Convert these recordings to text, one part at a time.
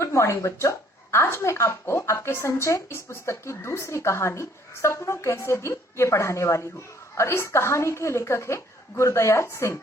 Good morning बच्चों। आज मैं आपको आपके संचयन इस पुस्तक की दूसरी कहानी सपनों कैसे दिन ये पढ़ाने वाली हूँ और इस कहानी के लेखक है गुरदयाल सिंह।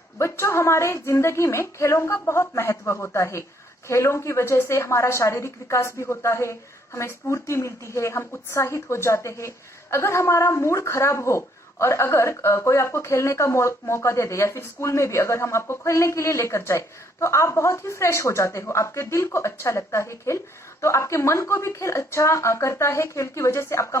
बच्चों, हमारे जिंदगी में खेलों का बहुत महत्व होता है। खेलों की वजह से हमारा शारीरिक विकास भी होता है, हमें स्फूर्ति मिलती है, हम उत्साहित हो जाते हैं। अगर हमारा मूड खराब हो और अगर कोई आपको खेलने का मौका दे दे या फिर स्कूल में भी अगर हम आपको खेलने के लिए लेकर जाए तो आप बहुत ही फ्रेश हो जाते हो, आपके दिल को अच्छा लगता है खेल, तो आपके मन को भी खेल अच्छा करता है। खेल की वजह से आपका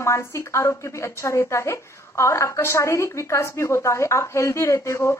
मानसिक आरोग्य भी अच्छा रहता है और आपका शारीरिक विकास भी होता है, आप हेल्दी रहते हो।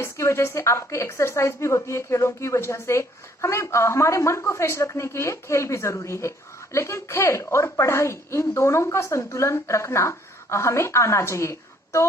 इसकी वजह से आपके एक्सरसाइज भी होती है। खेलों की वजह से हमें हमारे मन को फ्रेश रखने के लिए खेल भी जरूरी है, लेकिन खेल और पढ़ाई इन दोनों का संतुलन रखना हमें आना चाहिए। तो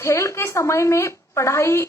खेल के समय में पढ़ाई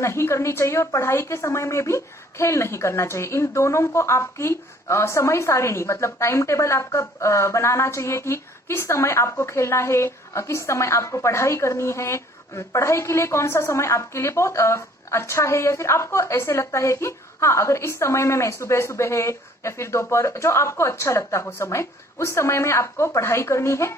नहीं करनी चाहिए और पढ़ाई के समय में भी खेल नहीं करना चाहिए। इन दोनों को आपकी समय सारिणी मतलब टाइम टेबल आपका बनाना चाहिए कि किस समय आपको खेलना है, किस समय आपको पढ़ाई करनी है। पढ़ाई के लिए कौन सा समय आपके लिए बहुत अच्छा है या फिर आपको ऐसे लगता है कि हाँ, अगर इस समय में मैं सुबह सुबह है या फिर दोपहर, जो आपको अच्छा लगता हो समय, उस समय में आपको पढ़ाई करनी है।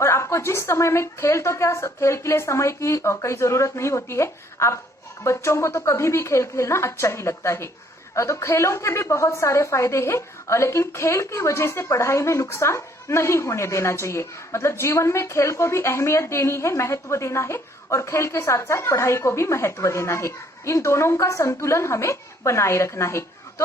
और आपको जिस समय में खेल, तो क्या खेल के लिए समय की कोई जरूरत नहीं होती है। आप बच्चों को तो कभी भी खेल खेलना अच्छा ही लगता है। तो खेलों के भी बहुत सारे फायदे हैं, लेकिन खेल की वजह से पढ़ाई में नुकसान नहीं होने देना चाहिए। मतलब जीवन में खेल को भी अहमियत देनी है, महत्व देना है और खेल के साथ साथ पढ़ाई को भी महत्व देना है। इन दोनों का संतुलन हमें बनाए रखना है। तो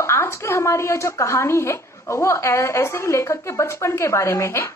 आज की हमारी यह जो कहानी है वो ऐसे ही लेखक के बचपन के बारे में है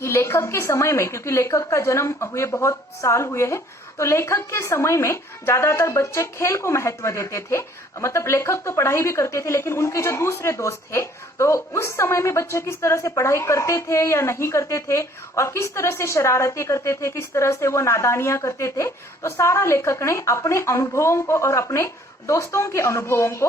कि लेखक के समय में, क्योंकि लेखक का जन्म हुए बहुत साल हुए हैं, तो लेखक के समय में ज्यादातर बच्चे खेल को महत्व देते थे। मतलब लेखक तो पढ़ाई भी करते थे, लेकिन उनके जो दूसरे दोस्त थे, तो उस समय में बच्चे किस तरह से पढ़ाई करते थे या नहीं करते थे और किस तरह से शरारतें करते थे, किस तरह से वो नादानियां करते थे, तो सारा लेखक ने अपने अनुभवों को और अपने दोस्तों के अनुभवों को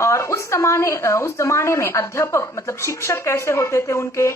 और उस जमाने में अध्यापक मतलब शिक्षक कैसे होते थे, उनके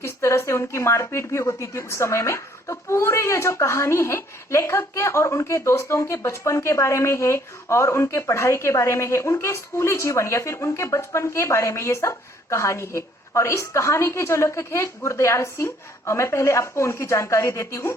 किस तरह से उनकी मारपीट भी होती थी उस समय में, तो पूरी ये जो कहानी है लेखक के और उनके दोस्तों के बचपन के बारे में है और उनके पढ़ाई के बारे में है, उनके स्कूली जीवन या फिर उनके बचपन के बारे में ये सब कहानी है। और इस कहानी के जो लेखक है गुरदयाल सिंह, मैं पहले आपको उनकी जानकारी देती हूँ।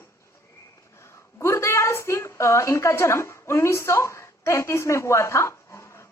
गुरदयाल सिंह, इनका जन्म 1933 में हुआ था।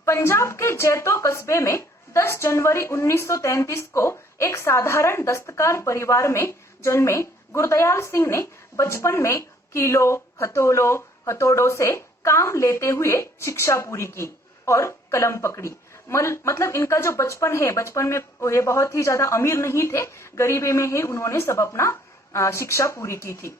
पंजाब के जैतो कस्बे में 10 जनवरी 1933 को एक साधारण दस्तकार परिवार में जन्मे गुरदयाल सिंह ने बचपन में कीलों, हथौड़ों से काम लेते हुए शिक्षा पूरी की और कलम पकड़ी। मतलब इनका जो बचपन है, बचपन में ये बहुत ही ज्यादा अमीर नहीं थे, गरीबी में ही उन्होंने सब अपना शिक्षा पूरी की थी।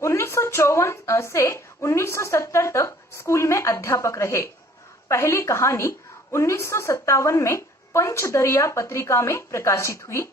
1954 से 1970 तक स्कूल में अध्यापक रहे। पहली कहानी 1957 में पंचदरिया पत्रिका में प्रकाशित हुई।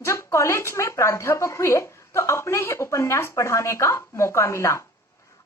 जब कॉलेज में प्राध्यापक हुए तो अपने ही उपन्यास पढ़ाने का मौका मिला।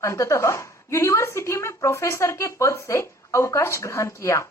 अंततः यूनिवर्सिटी में प्रोफेसर के पद से अवकाश ग्रहण किया।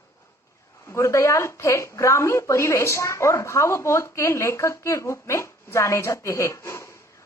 गुरदयाल ठेठ ग्रामीण परिवेश और भावबोध के लेखक के रूप में जाने जाते हैं।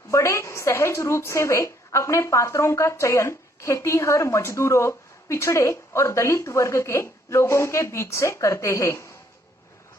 बड़े सहज रूप से वे अपने पात्रों का चयन खेतीहर, मजदूरों, पिछड़े और दलित वर्ग के लोगों के बीच से करते हैं,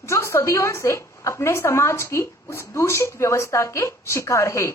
जो सदियों से अपने समाज की उस दूषित व्यवस्था के शिकार है,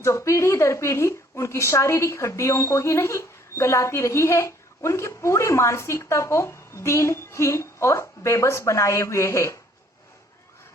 जो पीढ़ी दर पीढ़ी उनकी शारीरिक हड्डियों को ही नहीं गलाती रही है, उनकी पूरी मानसिकता को दीनहीन और बेबस बनाए हुए है।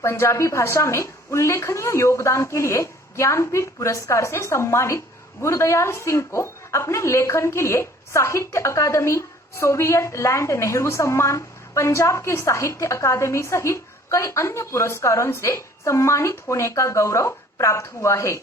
पंजाबी भाषा में उल्लेखनीय योगदान के लिए ज्ञानपीठ पुरस्कार से सम्मानित गुरदयाल सिंह को अपने लेखन के लिए साहित्य अकादमी, सोवियत लैंड नेहरू सम्मान, पंजाब के साहित्य अकादमी सहित कई अन्य पुरस्कारों से सम्मानित होने का गौरव प्राप्त हुआ है।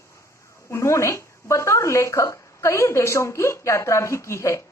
उन्होंने बतौर लेखक कई देशों की यात्रा भी की है।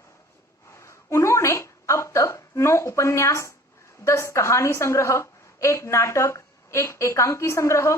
उन्होंने अब तक 9 उपन्यास, 10 कहानी संग्रह, 1 नाटक, 1 एकांकी संग्रह,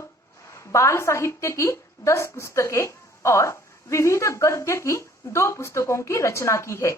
बाल साहित्य की 10 पुस्तकें और विविध गद्य की 2 पुस्तकों की रचना की है।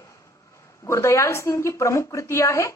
गुरदयाल सिंह की प्रमुख कृतियां है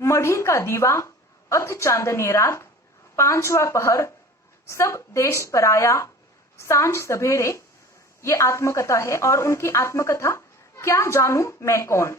मढ़ी का दीवा, अथ चांदनी रात, 5वां पहर, सब देश पराया, सांझ सवेरे, ये आत्मकथा है। और उनकी आत्मकथा क्या जानूं मैं कौन।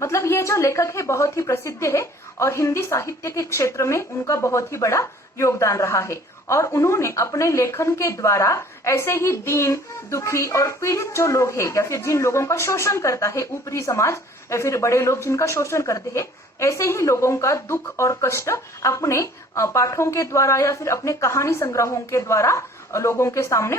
मतलब ये जो लेखक है बहुत ही प्रसिद्ध है और हिंदी साहित्य के क्षेत्र में उनका बहुत ही बड़ा योगदान रहा है और उन्होंने अपने लेखन के द्वारा ऐसे ही दीन, दुखी और पीड़ित जो लोग हैं या फिर जिन लोगों का शोषण करता है ऊपरी समाज या फिर बड़े लोग जिनका शोषण करते हैं, ऐसे ही लोगों का दुख और कष्ट अपने पाठों के द्वारा या फिर अपने कहानी संग्रहों के द्वारा लोगों के सामने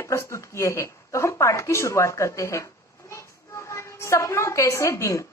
प्रस्तुत किए हैं। तो हम पाठ की शुरुआत करते हैं। सपनों कैसे दिन।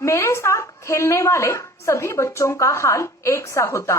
मेरे साथ खेलने वाले सभी बच्चों का हाल एक सा होता।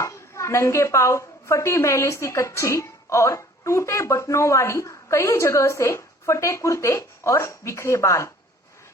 नंगे पांव, फटी मैली सी कच्ची और टूटे बटनों वाली कई जगह से फटे कुर्ते और बिखरे बाल।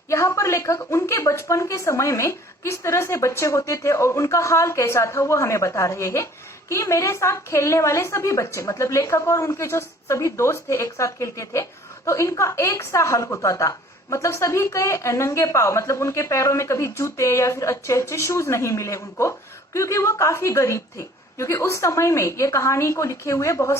यहाँ पर लेखक उनके बचपन के समय में किस तरह से बच्चे होते थे और उनका हाल कैसा था वो हमें बता रहे हैं कि मेरे साथ खेलने वाले सभी बच्चे, मतलब लेखक और उनके जो सभी दोस्त थे एक साथ खेलते थे, तो इनका एक सा हाल होता था। मतलब सभी के नंगे पांव, मतलब उनके पैरों में कभी जूते या फिर अच्छे अच्छे शूज नहीं मिले उनको, क्योंकि वो काफी गरीब थे। क्योंकि उस समय में, ये कहानी को लिखे हुए बहुत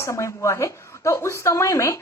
समय हुआ है, तो उस समय में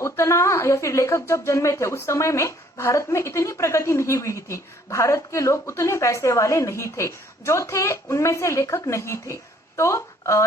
उतना, या फिर लेखक जब जन्मे थे उस समय में भारत में इतनी प्रगति नहीं हुई थी। भारत के लोग उतने पैसे वाले नहीं थे, जो थे उनमें से लेखक नहीं थे। तो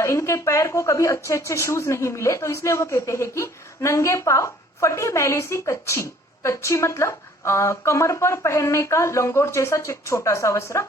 इनके पैर को कभी अच्छे अच्छे शूज नहीं मिले, तो इसलिए वो कहते हैं कि नंगे पांव, फटी मैली सी कच्ची। कच्ची मतलब कमर पर पहनने का लंगोट जैसा छोटा सा वस्त्र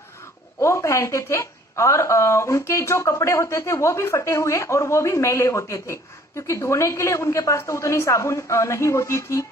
वो पहनते थे और उनके जो कपड़े होते थे वो भी फटे हुए और वो भी मैले होते थे, क्योंकि धोने के लिए उनके पास तो उतनी साबुन नहीं होती थी।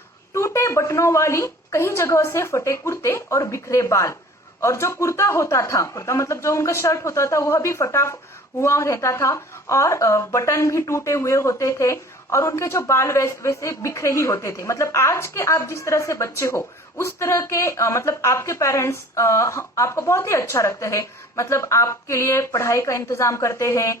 टूटे बटनों वाली कई जगह से फटे कुर्ते और बिखरे बाल। और जो कुर्ता होता था, कुर्ता मतलब जो उनका शर्ट होता था, वह भी फटा हुआ रहता था और बटन भी टूटे हुए होते थे और उनके जो बाल वैसे बिखरे ही होते थे। मतलब आज के आप जिस तरह से बच्चे हो उस तरह के मतलब आपके पेरेंट्स आपको बहुत ही अच्छा रखते हैं। मतलब आपके लिए पढ़ाई का इंतजाम करते हैं,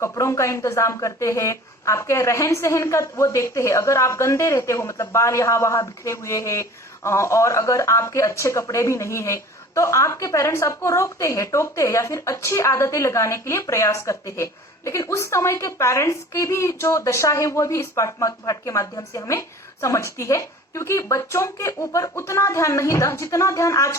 कपड़ों का इंतजाम करते हैं, आपके रहन सहन का वो देखते हैं। अगर आप गंदे रहते हो, मतलब बाल यहाँ वहां बिखरे हुए हैं और अगर आपके अच्छे कपड़े भी नहीं है, तो आपके पेरेंट्स आपको रोकते हैं, टोकते हैं या फिर अच्छी आदतें लगाने के लिए प्रयास करते हैं। लेकिन उस समय के पेरेंट्स की भी जो दशा है वो भी इस पाठ के माध्यम से हमें समझती है, क्योंकि बच्चों के ऊपर उतना ध्यान नहीं था जितना ध्यान आज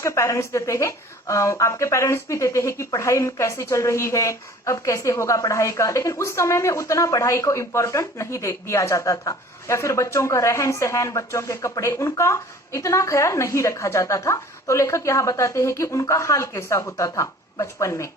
के पेरेंट्स देते हैं। आपके पेरेंट्स भी देते हैं कि पढ़ाई कैसे चल रही है, अब कैसे होगा पढ़ाई का, लेकिन उस समय में उतना पढ़ाई को इम्पोर्टेंट नहीं दिया जाता था, या फिर बच्चों का रहन सहन, बच्चों के कपड़े, उनका इतना ख्याल नहीं रखा जाता था। तो लेखक यहाँ बताते हैं कि उनका हाल कैसा होता था बचपन में।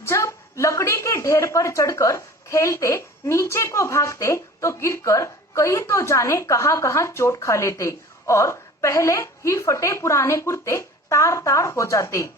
जब लकड़ी के ढेर पर चढ़कर खेलते, नीचे को भागते तो गिरकर कई तो जाने कहां कहां चोट खा लेते और पहले ही फटे पुराने कुर्ते तार तार हो जाते।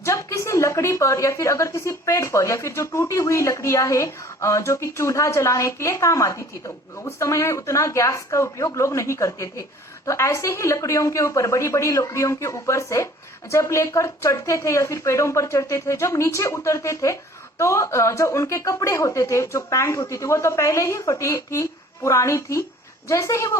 जब किसी लकड़ी पर या फिर अगर किसी पेड़ पर या फिर जो टूटी हुई लकड़ियां है जो कि चूल्हा जलाने के लिए काम आती थी, तो उस समय में उतना गैस का उपयोग लोग नहीं करते थे, तो ऐसे ही लकड़ियों के ऊपर, बड़ी बड़ी लकड़ियों के ऊपर से जब लेकर चढ़ते थे या फिर पेड़ों पर चढ़ते थे, जब नीचे उतरते थे तो जो उनके कपड़े होते थे, जो पैंट होती थी, वो तो पहले ही फटी थी, पुरानी थी। जैसे ही वो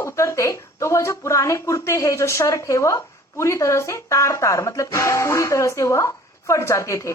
उतरते तो वह जो पुराने कुर्ते है, जो शर्ट है, वह पूरी तरह से तार तार, मतलब पूरी तरह से वह फट जाते थे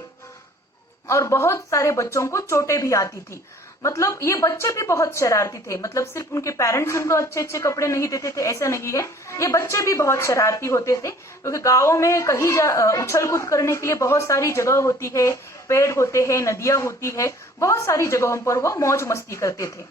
और बहुत सारे बच्चों को चोटें भी आती थी। मतलब ये बच्चे भी बहुत शरारती थे, मतलब सिर्फ उनके पेरेंट्स उनको अच्छे अच्छे कपड़े नहीं देते थे ऐसा नहीं है, ये बच्चे भी बहुत शरारती होते थे, क्योंकि गाँवों में कहीं उछल कूद करने के लिए बहुत सारी जगह होती है, पेड़ होते हैं, नदियां होती है, बहुत सारी जगहों पर वो मौज मस्ती करते थे।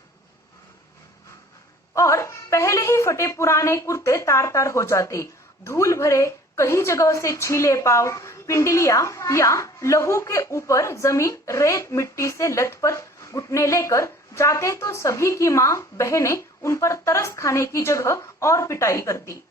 और पहले ही फटे पुराने कुर्ते तार तार हो जाते, धूल भरे कई जगह से छीले पाव, पिंडलियां या लहू के ऊपर जमीन रेत मिट्टी से लथपथ घुटने लेकर जाते तो सभी की माँ बहनें उन पर तरस खाने की जगह और पिटाई करती।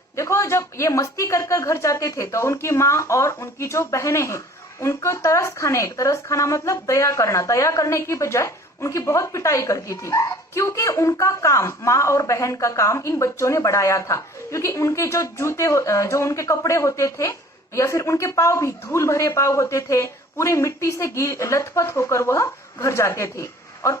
देखो, जब ये मस्ती कर कर घर जाते थे तो उनकी माँ और उनकी जो बहनें हैं उनको तरस खाना मतलब दया करने की बजाय उनकी बहुत पिटाई करती थी, क्योंकि उनका काम, माँ और बहन का काम इन बच्चों ने बढ़ाया था। क्योंकि उनके जो जो उनके कपड़े होते थे या फिर उनके पाँव भी धूल भरे पाँव होते थे, पूरे मिट्टी से लथपथ होकर वह घर जाते थे। और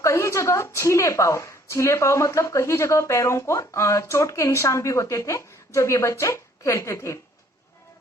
कई जगह छीले पाँव मतलब कई जगह पैरों को चोट के निशान भी होते थे जब ये बच्चे खेलते थे।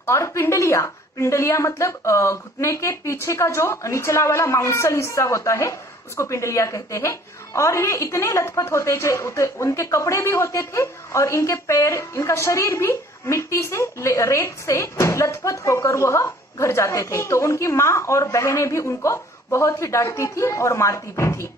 और पिंडलिया मतलब घुटने के पीछे का जो निचला वाला मांसल हिस्सा होता है उसको पिंडलिया कहते हैं। और ये इतने लथपथ होते थे, उनके कपड़े भी होते थे और इनके पैर, इनका शरीर भी मिट्टी से, रेत से लथपथ होकर वह घर जाते थे। तो उनकी माँ और बहनें भी उनको बहुत ही डांटती थी और मारती भी थी।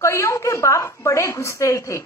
कईयों के बाप बड़े गुस्सैल थे।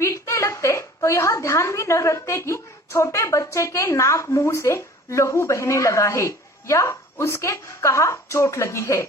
पीटने लगते तो यह ध्यान भी न रखते कि छोटे बच्चे के नाक मुंह से लहू बहने लगा है या उसके कहा चोट लगी है।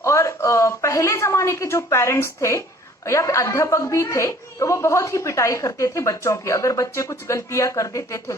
और पहले जमाने के जो पेरेंट्स थे या फिर अध्यापक भी थे तो वो बहुत ही पिटाई करते थे बच्चों की, अगर बच्चे कुछ गलतियां कर देते थे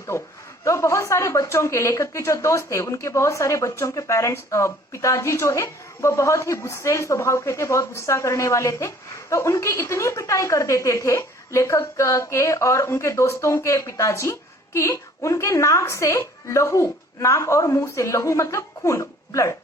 तो बहुत सारे बच्चों के, लेखक के जो दोस्त थे उनके बहुत सारे बच्चों के पेरेंट्स, पिताजी जो है वो बहुत ही गुस्सेल स्वभाव के थे, बहुत गुस्सा करने वाले थे। तो उनकी इतनी पिटाई कर देते थे लेखक के और उनके दोस्तों के पिताजी कि उनके नाक से लहू, नाक और मुंह से लहू मतलब खून, ब्लड,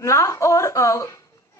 नाक और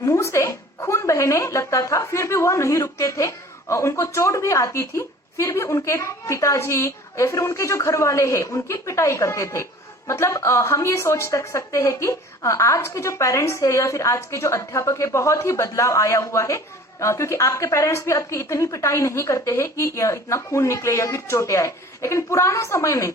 मुंह से खून बहने लगता था, फिर भी वह नहीं रुकते थे। उनको चोट भी आती थी, फिर भी उनके पिताजी या फिर उनके जो घर वाले हैं उनकी पिटाई करते थे। मतलब हम ये सोच सकते हैं कि आज के जो पेरेंट्स है या फिर आज के जो अध्यापक है बहुत ही बदलाव आया हुआ है, क्योंकि आपके पेरेंट्स भी आपकी इतनी पिटाई नहीं करते हैं कि इतना खून निकले या फिर चोटें आए। लेकिन पुराने समय में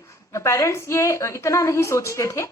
पेरेंट्स ये इतना नहीं सोचते थे,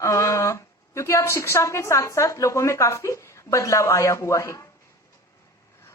क्योंकि अब शिक्षा के साथ साथ लोगों में काफी बदलाव आया हुआ है।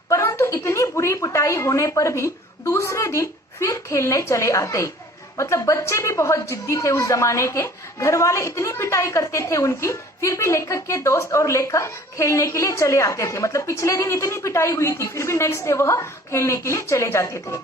परंतु इतनी बुरी पिटाई होने पर भी दूसरे दिन फिर खेलने चले आते। मतलब बच्चे भी बहुत जिद्दी थे उस जमाने के, घर वाले इतनी पिटाई करते थे उनकी, फिर भी लेखक के दोस्त और लेखक खेलने के लिए चले आते थे। मतलब पिछले दिन इतनी पिटाई हुई थी फिर भी नेक्स्ट डे वह खेलने के लिए चले जाते थे।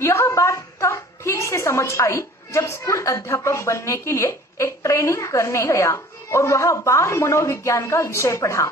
यह बात तब ठीक से समझ आई जब स्कूल अध्यापक बनने के लिए एक ट्रेनिंग करने गया और वह बाल मनोविज्ञान का विषय पढ़ा।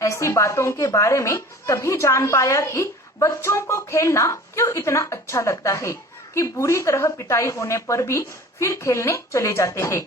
ऐसी बातों के बारे में तभी जान पाया कि बच्चों को खेलना क्यों इतना अच्छा लगता है कि बुरी तरह पिटाई होने पर भी फिर खेलने चले जाते हैं।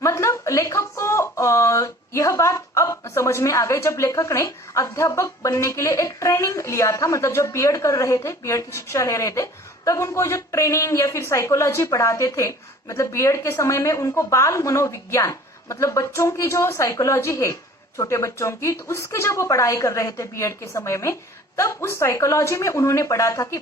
मतलब लेखक को यह बात अब समझ में आ गई जब लेखक ने अध्यापक बनने के लिए एक ट्रेनिंग लिया था। मतलब जब बीएड कर रहे थे, बीएड की शिक्षा ले रहे थे, तब उनको जब ट्रेनिंग या फिर साइकोलॉजी पढ़ाते थे, मतलब बीएड के समय में उनको बाल मनोविज्ञान, मतलब बच्चों की जो साइकोलॉजी है छोटे बच्चों की, तो उसकी जब वो पढ़ाई कर रहे थे बीएड के समय में, तब उस साइकोलॉजी में उन्होंने पढ़ा था कि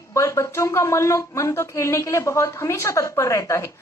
बच्चों का मन तो खेलने के लिए बहुत हमेशा तत्पर रहता है।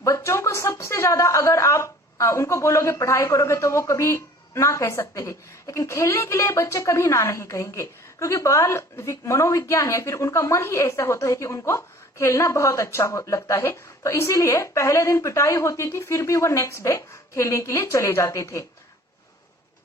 बच्चों को सबसे ज्यादा अगर आप उनको बोलोगे पढ़ाई करोगे तो वो कभी ना कह सकते हैं, लेकिन खेलने के लिए बच्चे कभी ना नहीं कहेंगे, क्योंकि बाल मनोविज्ञान या फिर उनका मन ही ऐसा होता है कि उनको खेलना बहुत अच्छा लगता है। तो इसीलिए पहले दिन पिटाई होती थी फिर भी वो नेक्स्ट डे खेलने के लिए चले जाते थे।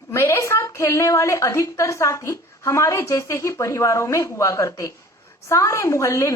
मेरे साथ खेलने वाले अधिकतर साथी हमारे जैसे ही परिवारों में हुआ करते। सारे मोहल्ले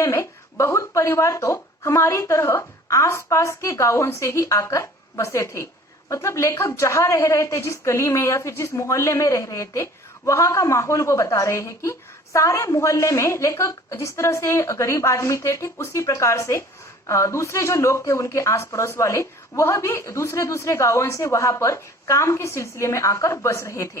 में बहुत परिवार तो हमारी तरह आसपास के गांवों से ही आकर बसे थे। मतलब लेखक जहां रह रहे थे, जिस गली में या फिर जिस मोहल्ले में रह रहे थे, वहां का माहौल वो बता रहे हैं कि सारे मोहल्ले में लेखक जिस तरह से गरीब आदमी थे, ठीक उसी प्रकार से दूसरे जो लोग थे उनके आस पड़ोस वाले, वह भी दूसरे गांवों से वहां पर काम के सिलसिले में आकर बस रहे थे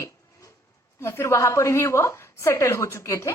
या फिर वहां पर भी वह सेटल हो चुके थे।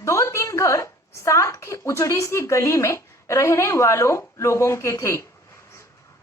2-3 घर साथ की उजड़ी सी गली में रहने वालों लोगों के थे।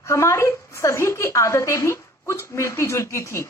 हमारी सभी की आदतें भी कुछ मिलती जुलती थी।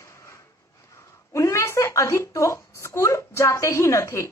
उनमें से अधिक तो स्कूल जाते ही न थे,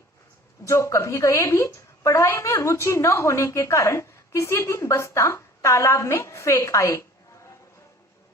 जो कभी गए भी पढ़ाई में रुचि न होने के कारण किसी दिन बस्ता तालाब में फेंक आए।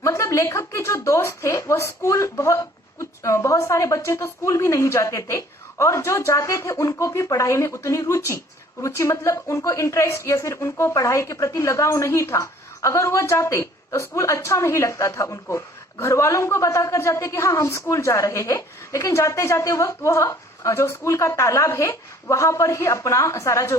मतलब लेखक के जो दोस्त थे वो स्कूल, बहुत सारे बच्चे तो स्कूल भी नहीं जाते थे, और जो जाते थे उनको भी पढ़ाई में उतनी रुचि मतलब उनको इंटरेस्ट या फिर उनको पढ़ाई के प्रति लगाव नहीं था। अगर वो जाते तो स्कूल अच्छा नहीं लगता था उनको, घर वालों को बताकर जाते कि हाँ हम स्कूल जा रहे हैं, लेकिन जाते जाते वक्त वह जो स्कूल का तालाब है वहां पर ही अपना सारा जो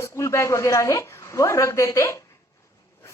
स्कूल बैग वगैरह है वह रख देते।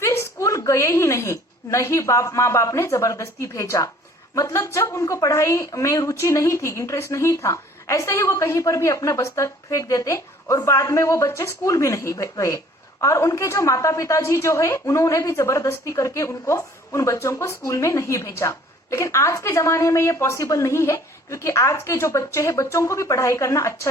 फिर स्कूल गए ही नहीं माँ बाप ने जबरदस्ती भेजा। मतलब जब उनको पढ़ाई में रुचि नहीं थी, इंटरेस्ट नहीं था, ऐसे ही वो कहीं पर भी अपना बस्ता फेंक देते और बाद में वो बच्चे स्कूल भी नहीं गए। और उनके जो माता पिताजी जो है उन्होंने भी जबरदस्ती करके उन बच्चों को स्कूल में नहीं भेजा। लेकिन आज के जमाने में ये पॉसिबल नहीं है, क्योंकि आज के जो बच्चे हैं बच्चों को भी पढ़ाई करना अच्छा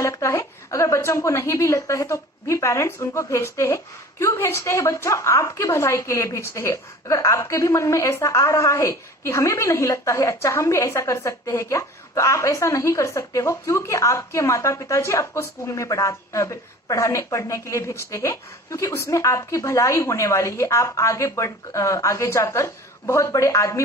लगता है। अगर बच्चों को नहीं भी लगता है तो भी पेरेंट्स उनको भेजते हैं। क्यों भेजते हैं? बच्चों आपकी भलाई के लिए भेजते हैं। अगर आपके भी मन में ऐसा आ रहा है कि हमें भी नहीं लगता है, अच्छा हम भी ऐसा कर सकते हैं क्या, तो आप ऐसा नहीं कर सकते हो, क्योंकि आपके माता पिताजी आपको स्कूल में पढ़ने के लिए भेजते हैं, क्योंकि उसमें आपकी भलाई होने वाली है। आप आगे जाकर बहुत बड़े आदमी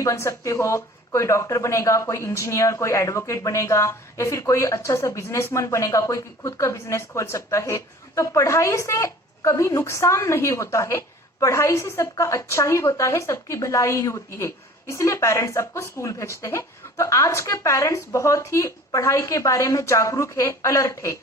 बन सकते हो, कोई डॉक्टर बनेगा, कोई इंजीनियर, कोई एडवोकेट बनेगा, या फिर कोई अच्छा सा बिजनेसमैन बनेगा, कोई खुद का बिजनेस खोल सकता है। तो पढ़ाई से कभी नुकसान नहीं होता है, पढ़ाई से सबका अच्छा ही होता है, सबकी भलाई ही होती है। इसलिए पेरेंट्स सबको स्कूल भेजते हैं। तो आज के पेरेंट्स बहुत ही पढ़ाई के बारे में जागरूक है, अलर्ट है।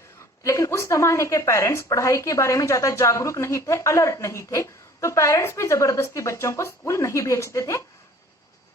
लेकिन उस जमाने के पेरेंट्स पढ़ाई के बारे में ज्यादा जागरूक नहीं थे, अलर्ट नहीं थे, तो पेरेंट्स भी जबरदस्ती बच्चों को स्कूल नहीं भेजते थे।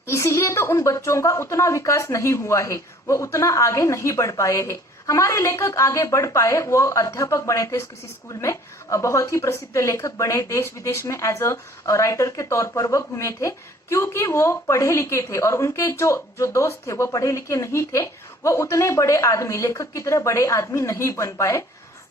इसीलिए तो उन बच्चों का उतना विकास नहीं हुआ है, वो उतना आगे नहीं बढ़ पाए हैं। हमारे लेखक आगे बढ़ पाए, वो अध्यापक बने थे किसी स्कूल में, बहुत ही प्रसिद्ध लेखक बने, देश विदेश में एज अ राइटर के तौर पर वो घूमे थे, क्योंकि वो पढ़े लिखे थे। और उनके जो दोस्त थे वो पढ़े लिखे नहीं थे, वो उतने बड़े आदमी, लेखक की तरह बड़े आदमी नहीं बन पाए।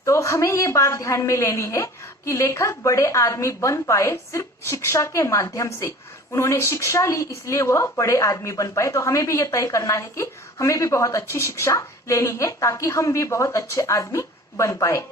तो हमें ये बात ध्यान में लेनी है कि लेखक बड़े आदमी बन पाए सिर्फ शिक्षा के माध्यम से। उन्होंने शिक्षा ली, इसलिए वह बड़े आदमी बन पाए। तो हमें भी ये तय करना है कि हमें भी बहुत अच्छी शिक्षा लेनी है, ताकि हम भी बहुत अच्छे आदमी बन पाए।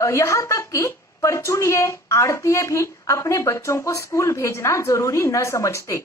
यहाँ तक कि परचूनिये, आड़तीये भी अपने बच्चों को स्कूल भेजना जरूरी न समझते।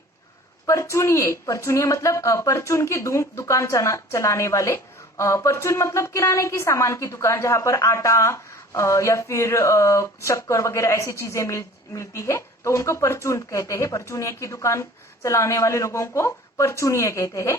परचूनिये मतलब परचून की दुकान चलाने वाले। परचून मतलब किराने की सामान की दुकान, जहां पर आटा या फिर शक्कर वगैरह ऐसी चीजें मिलती है, तो उनको परचून कहते हैं। परचूनिये की दुकान चलाने वाले लोगों को परचूनिये कहते हैं।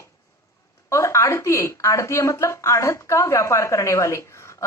और आड़तीये मतलब आढ़त का व्यापार करने वाले,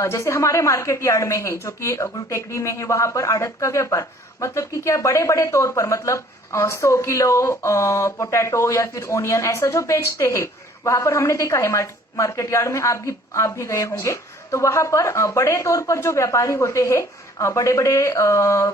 जैसे हमारे मार्केट यार्ड में है, जो कि गुलटेकड़ी में है, वहां पर आढ़त का व्यापार मतलब कि क्या, बड़े बड़े तौर पर, मतलब 100 किलो पोटैटो या फिर ओनियन ऐसा जो बेचते हैं, वहां पर हमने देखा है मार्केट यार्ड में, आप भी गए होंगे। तो वहां पर बड़े तौर पर जो व्यापारी होते हैं, बड़े बड़े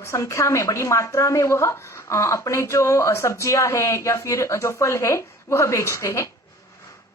संख्या में, बड़ी मात्रा में वह अपने जो सब्जियां है या फिर जो फल है वह बेचते हैं।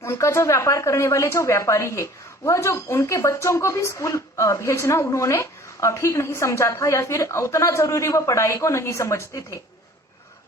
उनका जो व्यापार करने वाले जो व्यापारी है, वह जो उनके बच्चों को भी स्कूल भेजना उन्होंने ठीक नहीं समझा था, या फिर उतना जरूरी वह पढ़ाई को नहीं समझते थे।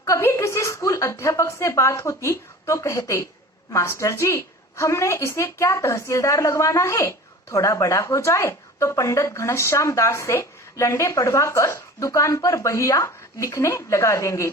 कभी किसी स्कूल अध्यापक से बात होती तो कहते, मास्टर जी, हमने इसे क्या तहसीलदार लगवाना है, थोड़ा बड़ा हो जाए तो पंडित घनश्याम दास से लंडे पढ़वा कर दुकान पर बहिया लिखने लगा देंगे।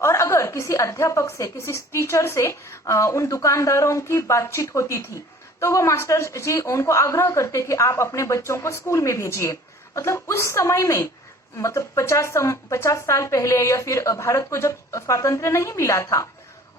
और अगर किसी अध्यापक से, किसी टीचर से उन दुकानदारों की बातचीत होती थी, तो वो मास्टर जी उनको आग्रह करते कि आप अपने बच्चों को स्कूल में भेजिए। मतलब उस समय में, मतलब 50 साल पहले, या फिर भारत को जब स्वातंत्र्य नहीं मिला था,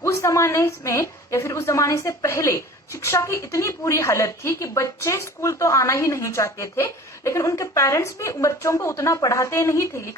उस जमाने में या फिर उस जमाने से पहले शिक्षा की इतनी बुरी हालत थी कि बच्चे स्कूल तो आना ही नहीं चाहते थे, लेकिन उनके पेरेंट्स भी बच्चों को उतना पढ़ाते नहीं थे,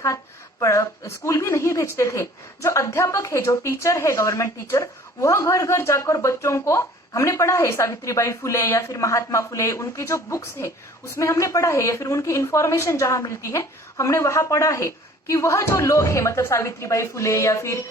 स्कूल भी नहीं भेजते थे। जो अध्यापक है, जो टीचर है, गवर्नमेंट टीचर, वह घर घर जाकर बच्चों को, हमने पढ़ा है सावित्रीबाई फुले या फिर महात्मा फुले, उनकी जो बुक्स है उसमें हमने पढ़ा है, या फिर उनकी इंफॉर्मेशन जहां मिलती है हमने वहां पढ़ा है कि वह जो लोग है, मतलब सावित्रीबाई फुले या फिर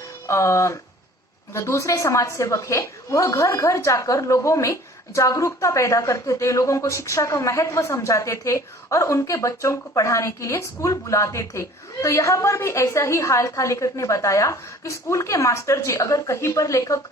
जो दूसरे समाज सेवक है, वह घर घर जाकर लोगों में जागरूकता पैदा करते थे, लोगों को शिक्षा का महत्व समझाते थे और उनके बच्चों को पढ़ाने के लिए स्कूल बुलाते थे। तो यहाँ पर भी ऐसा ही हाल था। लेखक ने बताया कि स्कूल के मास्टर जी अगर कहीं पर लेखक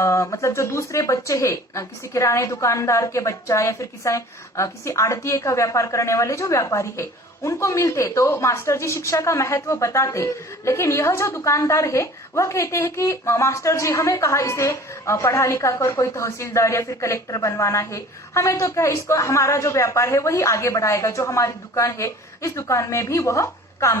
मतलब जो दूसरे बच्चे हैं, किसी किराने दुकानदार के बच्चा या फिर किसी आड़तीये का व्यापार करने वाले जो व्यापारी है, उनको मिलते तो मास्टर जी शिक्षा का महत्व बताते। लेकिन यह जो दुकानदार है वह कहते हैं कि मास्टर जी, हमें कहा इसे पढ़ा लिखा कर कोई तहसीलदार या फिर कलेक्टर बनवाना है, हमें तो क्या, इसको हमारा जो व्यापार है वही आगे बढ़ाएगा, जो हमारी दुकान है इस दुकान में भी वह काम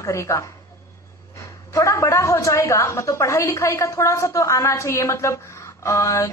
करेगा। थोड़ा बड़ा हो जाएगा, मतलब पढ़ाई लिखाई का थोड़ा सा तो आना चाहिए, मतलब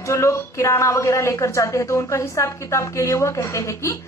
जो लोग किराना वगैरह लेकर जाते हैं तो उनका हिसाब किताब के लिए वह कहते हैं कि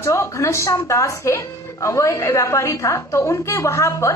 जो घनश्याम दास है वो एक व्यापारी था, तो उनके वहां पर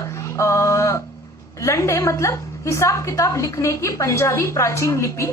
लंडे मतलब हिसाब किताब लिखने की पंजाबी प्राचीन लिपि,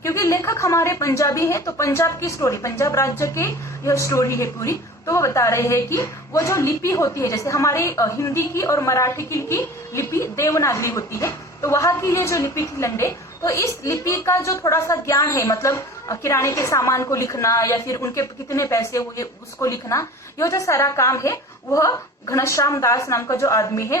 क्योंकि लेखक हमारे पंजाबी है तो पंजाब की स्टोरी, पंजाब राज्य के यह स्टोरी है पूरी। तो वो बता रहे हैं कि वो जो लिपि होती है, जैसे हमारे हिंदी की और मराठी की लिपि देवनागरी होती है, तो वहां की ये जो लिपि थी लंडे, तो इस लिपि का जो थोड़ा सा ज्ञान है, मतलब किराने के सामान को लिखना या फिर उनके कितने पैसे हुए उसको लिखना, यह जो सारा काम है वह घनश्याम दास नाम का जो आदमी है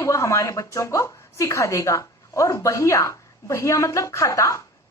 वह हमारे बच्चों को सिखा देगा। और बहिया मतलब खाता,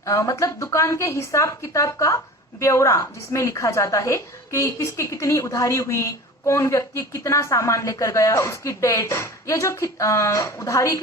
मतलब दुकान के हिसाब किताब का ब्यौरा, जिसमें लिखा जाता है कि किसकी कितनी उधारी हुई कौन व्यक्ति कितना सामान लेकर गया, उसकी डेट, ये जो उधारी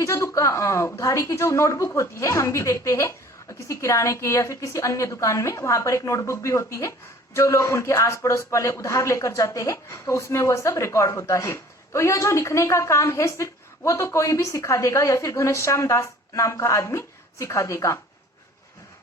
की जो नोटबुक होती है, हम भी देखते हैं किसी किराने की या फिर किसी अन्य दुकान में, वहां पर एक नोटबुक भी होती है, जो लोग उनके आस पड़ोस वाले उधार लेकर जाते हैं तो उसमें वह सब रिकॉर्ड होता है। तो यह जो लिखने का काम है सिर्फ वो तो कोई भी सिखा देगा या फिर घनश्याम दास नाम का आदमी सिखा देगा।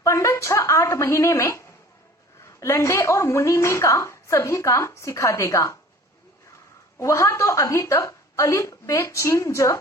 पंडित 6-8 महीने में लंडे और मुनिमी का सभी काम सिखा देगा। वह तो अभी तक अलिफ बे चीम ज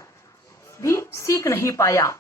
भी सीख नहीं पाया।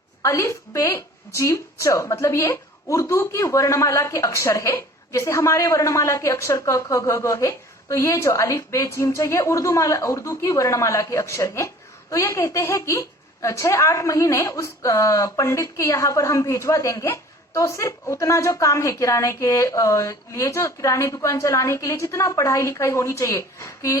अलिफ बे जीम च मतलब ये उर्दू की वर्णमाला के अक्षर है, जैसे हमारे वर्णमाला के अक्षर क ख ग घ है, तो ये जो अलिफ बे जीम च ये उर्दू की वर्णमाला के अक्षर है। तो ये कहते हैं कि 6-8 महीने उस पंडित के यहाँ पर हम भेजवा देंगे, तो सिर्फ उतना जो काम है किराने के लिए, जो किराने दुकान चलाने के लिए जितना पढ़ाई लिखाई होनी चाहिए कि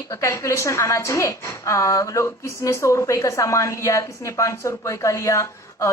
कैलकुलेशन आना चाहिए, किसने 100 रुपए का सामान लिया, किसने 500 रुपए का लिया,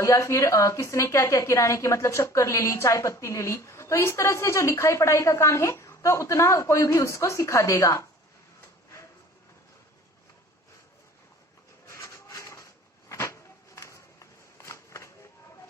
या फिर किसने क्या क्या किराने की मतलब शक्कर ले ली, चाय पत्ती ले ली, तो इस तरह से जो लिखाई पढ़ाई का काम है तो उतना कोई भी उसको सिखा देगा।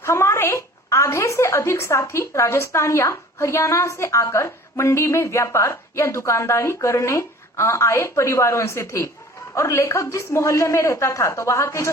हमारे आधे से अधिक साथी राजस्थान या हरियाणा से आकर मंडी में व्यापार या दुकानदारी करने आए परिवारों से थे, और लेखक जिस मोहल्ले में रहता था तो वहां के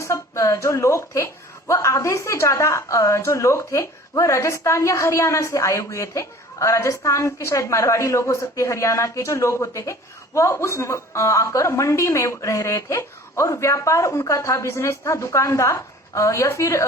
जो लोग थे वह आधे से ज्यादा जो लोग थे वह राजस्थान या हरियाणा से आए हुए थे। राजस्थान के शायद मारवाड़ी लोग हो सकते हैं, हरियाणा के जो लोग होते हैं वह उस आकर मंडी में रह रहे थे, और व्यापार उनका था, बिजनेस था, दुकानदार या फिर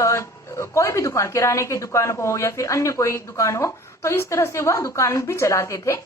कोई भी दुकान, किराने की दुकान हो या फिर अन्य कोई दुकान हो, तो इस तरह से वह दुकान भी चलाते थे।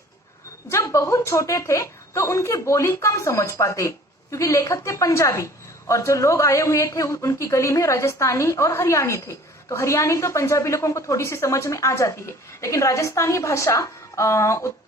जब बहुत छोटे थे तो उनकी बोली कम समझ पाते, क्योंकि लेखक थे पंजाबी और जो लोग आए हुए थे उनकी गली में राजस्थानी और हरियाणी थे। तो हरियाणी तो पंजाबी लोगों को थोड़ी सी समझ में आ जाती है, लेकिन राजस्थानी भाषा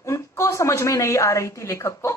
उनको समझ में नहीं आ रही थी लेखक को।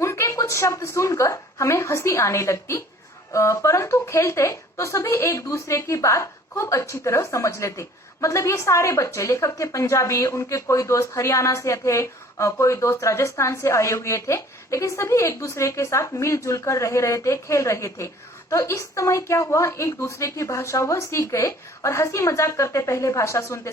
उनके कुछ शब्द सुनकर हमें हंसी आने लगती, परंतु खेलते तो सभी एक दूसरे की बात खूब अच्छी तरह समझ लेते। मतलब ये सारे बच्चे, लेखक थे पंजाबी, उनके कोई दोस्त हरियाणा से थे, कोई दोस्त राजस्थान से आए हुए थे, लेकिन सभी एक दूसरे के साथ मिलजुल कर रह रहे थे, खेल रहे थे। तो इस समय क्या हुआ, एक दूसरे की भाषा वह सीख गए और हंसी मजाक करते पहले भाषा सुनते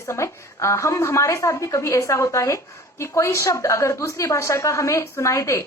समय। हमारे साथ भी कभी ऐसा होता है कि कोई शब्द अगर दूसरी भाषा का हमें सुनाई दे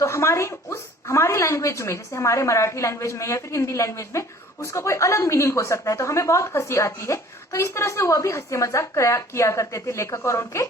तो हमारी लैंग्वेज में, जैसे हमारे मराठी लैंग्वेज में या फिर हिंदी लैंग्वेज में उसका कोई अलग मीनिंग हो सकता है, तो हमें बहुत हंसी आती है। तो इस तरह से वह भी हंसी मजाक किया करते थे लेखक और उनके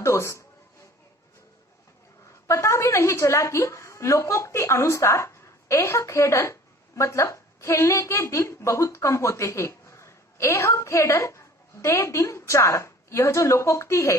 दोस्त। पता भी नहीं चला कि लोकोक्ति अनुसार एह खेडन मतलब खेलने के दिन बहुत कम होते हैं। एह खेडन दे दिन 4, यह जो लोकोक्ति है,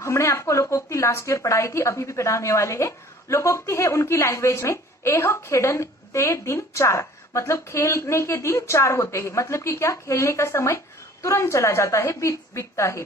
हमने आपको लोकोक्ति लास्ट ईयर पढ़ाई थी, अभी भी पढ़ाने वाले हैं। लोकोक्ति है उनकी लैंग्वेज में, एह खेडन दे दिन 4 मतलब खेलने के दिन 4 होते हैं। मतलब कि क्या, खेलने का समय तुरंत चला जाता है, बीतता है।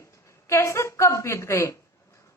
कैसे कब बीत गए।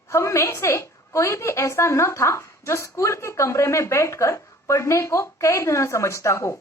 हम में से कोई भी ऐसा न था जो स्कूल के कमरे में बैठकर पढ़ने को कैद न समझता हो।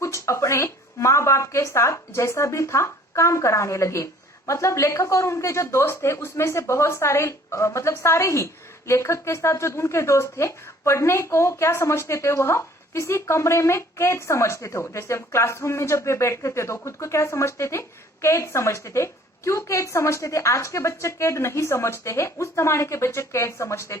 कुछ अपने माँ बाप के साथ जैसा भी था काम कराने लगे। मतलब लेखक और उनके जो दोस्त थे उसमें से बहुत सारे मतलब सारे ही लेखक के साथ जो उनके दोस्त थे पढ़ने को क्या समझते थे, वह किसी कमरे में कैद समझते थे। जैसे क्लासरूम में जब वे बैठते थे तो खुद को क्या समझते थे, कैद समझते थे। क्यों कैद समझते थे, आज के बच्चे कैद नहीं समझते हैं, उस जमाने के बच्चे कैद समझते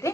थे,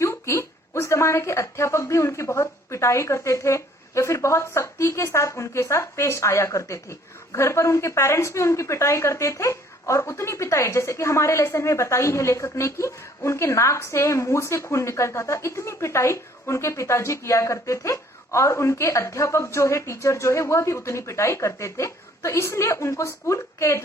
क्योंकि उस जमाने के अध्यापक भी उनकी बहुत पिटाई करते थे या फिर बहुत सख्ती के साथ उनके साथ पेश आया करते थे। घर पर उनके पेरेंट्स भी उनकी पिटाई करते थे, और उतनी पिटाई जैसे कि हमारे लेसन में बताई है लेखक ने कि उनके नाक से मुंह से खून निकलता था, इतनी पिटाई उनके पिताजी किया करते थे, और उनके अध्यापक जो है, टीचर जो है, वह भी उतनी पिटाई करते थे। तो इसलिए उनको स्कूल कैद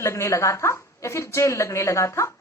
लगने लगा था या फिर जेल लगने लगा था।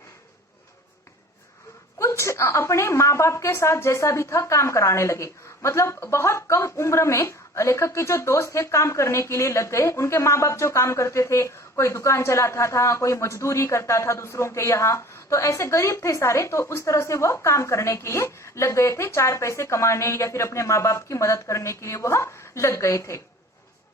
कुछ अपने माँ बाप के साथ जैसा भी था काम कराने लगे। मतलब बहुत कम उम्र में लेखक के जो दोस्त थे काम करने के लिए लग गए। उनके माँ बाप जो काम करते थे, कोई दुकान चलाता था, कोई मजदूरी करता था दूसरों के यहाँ, तो ऐसे गरीब थे सारे, तो उस तरह से वह काम करने के लिए लग गए थे, 4 पैसे कमाने या फिर अपने माँ बाप की मदद करने के लिए वह लग गए थे।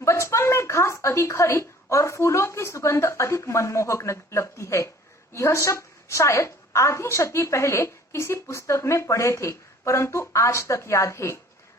बचपन में घास अधिक हरी और फूलों की सुगंध अधिक मनमोहक लगती है। यह शब्द शायद आधी शती पहले किसी पुस्तक में पढ़े थे परंतु आज तक याद है।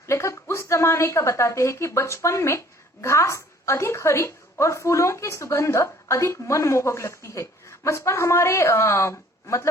लेखक उस जमाने का बताते हैं कि बचपन में घास अधिक हरी और फूलों की सुगंध अधिक मनमोहक लगती है। बचपन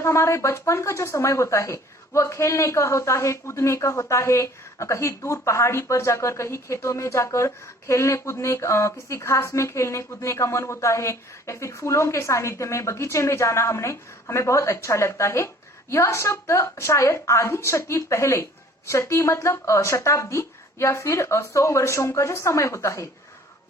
हमारे बचपन का जो समय होता है वह खेलने का होता है, कूदने का होता है, कहीं दूर पहाड़ी पर जाकर, कहीं खेतों में जाकर खेलने कूदने, किसी घास में खेलने कूदने का मन होता है, या फिर फूलों के सानिध्य में बगीचे में जाना हमें बहुत अच्छा लगता है। यह शब्द शायद आधी शती पहले, शती मतलब शताब्दी या फिर 100 वर्षों का जो समय होता है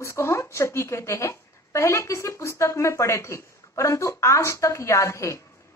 उसको हम शती कहते हैं, पहले किसी पुस्तक में पढ़े थे परंतु आज तक याद है।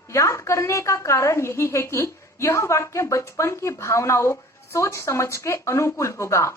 याद करने का कारण यही है कि यह वाक्य बचपन की भावनाओं, सोच समझ के अनुकूल होगा।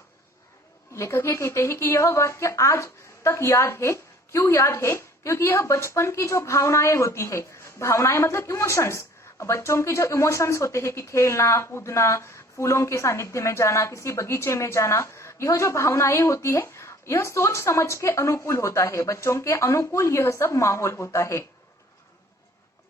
लेखक ये कहते हैं कि यह वाक्य आज तक याद है। क्यों याद है? क्योंकि यह बचपन की जो भावनाएं होती है, भावनाएं मतलब इमोशंस, बच्चों के जो इमोशंस होते हैं कि खेलना कूदना, फूलों के सानिध्य में जाना, किसी बगीचे में जाना, यह जो भावनाएं होती है यह सोच समझ के अनुकूल होता है, बच्चों के अनुकूल यह सब माहौल होता है।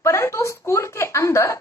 परंतु स्कूल के अंदर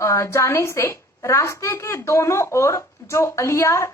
जाने से रास्ते के दोनों ओर जो अलियार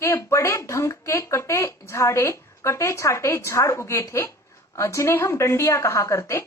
के बड़े ढंग के कटे छाटे झाड़ उगे थे, जिन्हें हम डंडिया कहा करते,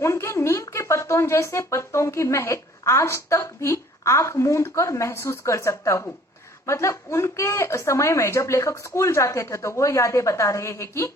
उनके नीम के पत्तों जैसे पत्तों की महक आज तक भी आंख मूंद कर महसूस कर सकता हूँ। मतलब उनके समय में जब लेखक स्कूल जाते थे तो वो यादें बता रहे हैं कि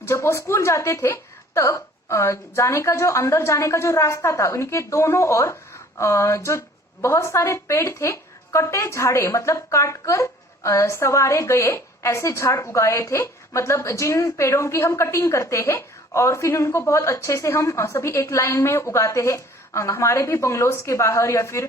जब वो स्कूल जाते थे तब अंदर जाने का जो रास्ता था, उनके दोनों ओर जो बहुत सारे पेड़ थे, कटे झाड़े मतलब काटकर सवारे गए ऐसे झाड़ उगाए थे। मतलब जिन पेड़ों की हम कटिंग करते हैं और फिर उनको बहुत अच्छे से हम सभी एक लाइन में उगाते हैं। हमारे भी बंगलोज के बाहर या फिर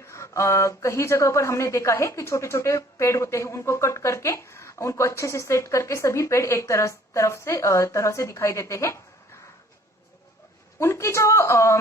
कई जगह पर हमने देखा है कि छोटे छोटे पेड़ होते हैं, उनको कट करके उनको अच्छे से सेट करके सभी पेड़ एक तरह से दिखाई देते हैं। उनकी जो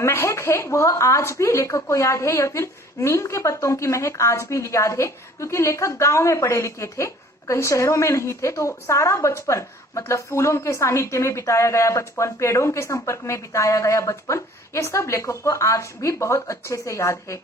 महक है वह आज भी लेखक को याद है, या फिर नीम के पत्तों की महक आज भी याद है, क्योंकि लेखक गांव में पढ़े लिखे थे, कहीं शहरों में नहीं थे। तो सारा बचपन मतलब फूलों के सानिध्य में बिताया गया बचपन, पेड़ों के संपर्क में बिताया गया बचपन, ये सब लेखक को आज भी बहुत अच्छे से याद है।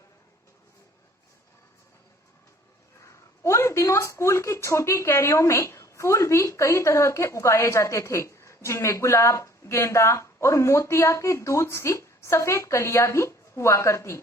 उन दिनों स्कूल की छोटी कैरियों में फूल भी कई तरह के उगाए जाते थे, जिनमें गुलाब, गेंदा और मोतिया के दूध सी सफेद कलियां भी हुआ करती।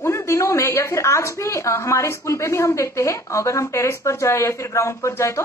उन दिनों में या फिर आज भी हमारे स्कूल पे भी हम देखते हैं, अगर हम टेरेस पर जाए या फिर ग्राउंड पर जाए तो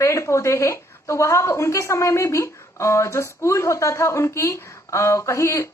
पेड़ पौधे हैं, तो वहां पर उनके समय में भी जो स्कूल होता था उनकी कहीं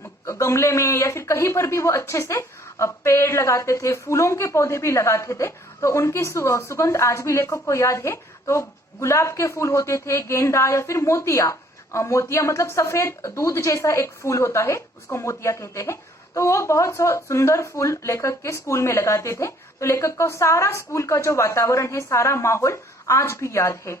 गमले में या फिर कहीं पर भी वो अच्छे से पेड़ लगाते थे, फूलों के पौधे भी लगाते थे। तो उनकी सुगंध आज भी लेखक को याद है। तो गुलाब के फूल होते थे, गेंदा या फिर मोतिया, मोतिया मतलब सफेद दूध जैसा एक फूल होता है, उसको मोतिया कहते हैं। तो वो बहुत सुंदर फूल लेखक के स्कूल में लगाते थे। तो लेखक को सारा स्कूल का जो वातावरण है, सारा माहौल आज भी याद है।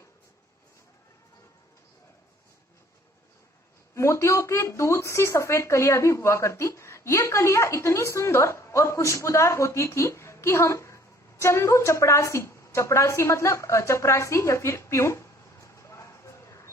मोतियों की दूध सी सफेद कलियां भी हुआ करती। ये कलियां इतनी सुंदर और खुशबूदार होती थी कि हम चंदू चपड़ासी मतलब चपरासी या फिर प्यून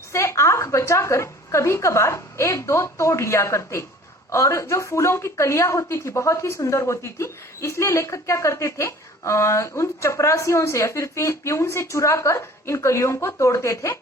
से आंख बचाकर कभी कभार एक दो तोड़ लिया करते। और जो फूलों की कलियां होती थी बहुत ही सुंदर होती थी, इसलिए लेखक क्या करते थे, उन चपरासियों से या फिर प्यून से चुरा कर इन कलियों को तोड़ते थे।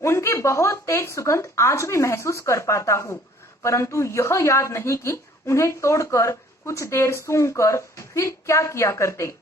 उनकी बहुत तेज सुगंध आज भी महसूस कर पाता हूँ, परंतु यह याद नहीं कि उन्हें तोड़कर कुछ देर सूंघकर फिर क्या किया करते।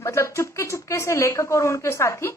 मतलब चुपके चुपके से लेखक और उनके साथी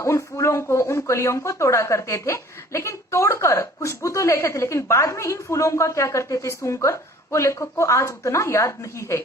उन फूलों को, उन कलियों को तोड़ा करते थे, लेकिन तोड़कर खुशबू तो लेते थे, लेकिन बाद में इन फूलों का क्या करते थे सूंघकर, वो लेखक को आज उतना याद नहीं है।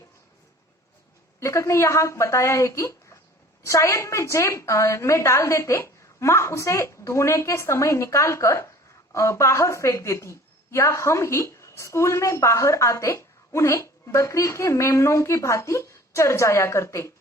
लेखक ने यहाँ बताया है कि शायद मैं जेब में डाल देते, माँ उसे धोने के समय निकालकर बाहर फेंक देती, या हम ही स्कूल में बाहर आते उन्हें बकरी के मेमनों की भांति चढ़ जाया करते।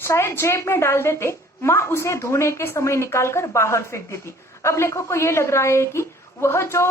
शायद जेब में डाल देते, माँ उसे धोने के समय निकालकर बाहर फेंक देती। अब लेखक को ये लग रहा है कि वह जो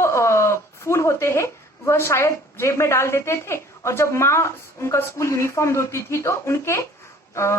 फूल होते हैं वह शायद जेब में डाल देते थे, और जब माँ उनका स्कूल यूनिफॉर्म धोती थी तो उनके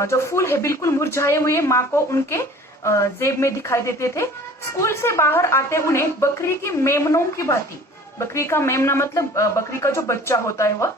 जो फूल है बिल्कुल मुरझाए हुए माँ को उनके जेब में दिखाई देते थे। स्कूल से बाहर आते उन्हें बकरी की मेमनों की भांति, बकरी का मेमना मतलब बकरी का जो बच्चा होता है वह,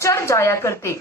चढ़ जाया करते।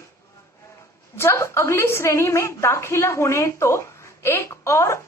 जब अगली श्रेणी में दाखिला होने तो एक और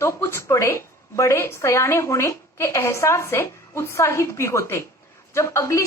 तो कुछ बड़े सयाने होने के एहसास से उत्साहित भी होते। जब अगली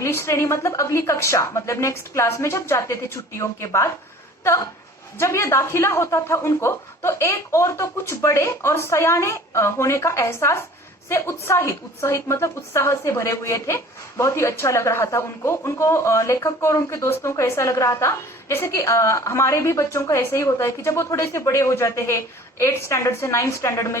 श्रेणी मतलब अगली कक्षा, मतलब नेक्स्ट क्लास में जब जाते थे छुट्टियों के बाद, तब जब ये दाखिला होता था उनको, तो एक और तो कुछ बड़े और सयाने होने का एहसास से उत्साहित मतलब उत्साह से भरे हुए थे। बहुत ही अच्छा लग रहा था उनको लेखक को और उनके दोस्तों को ऐसा लग रहा था जैसे कि हमारे भी बच्चों का ऐसे ही होता है कि जब वो थोड़े से बड़े हो जाते हैं, 8th स्टैंडर्ड से 9th स्टैंडर्ड में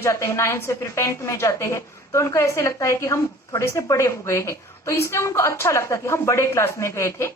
जाते हैं, 9th से फिर 10th में जाते हैं, तो उनको ऐसे लगता है कि हम थोड़े से बड़े हो गए हैं, तो इससे उनको अच्छा लगता कि हम बड़े क्लास में गए थे।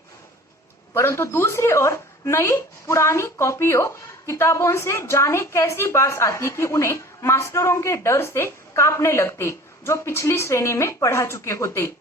परंतु दूसरी ओर नई पुरानी कॉपियों किताबों से जाने कैसी बात आती कि उन्हें मास्टरों के डर से कांपने लगते जो पिछली श्रेणी में पढ़ा चुके होते।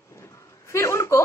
फिर उनको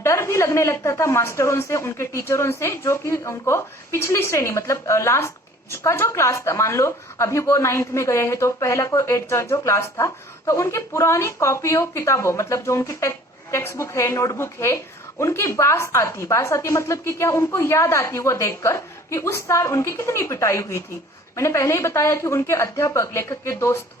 डर भी लगने लगता था मास्टरों से, उनके टीचरों से, जो कि उनको पिछली श्रेणी मतलब लास्ट का जो क्लास था, मान लो अभी वो 9th में गए हैं तो पहला को 8th जो क्लास था, तो उनकी पुरानी कॉपियों किताबों मतलब जो उनकी टेक्स्ट बुक है, नोटबुक है, उनकी बात आती मतलब कि क्या उनको याद आती वो देखकर कि उस साल उनकी कितनी पिटाई हुई थी। मैंने पहले ही बताया कि उनके अध्यापक, लेखक के दोस्त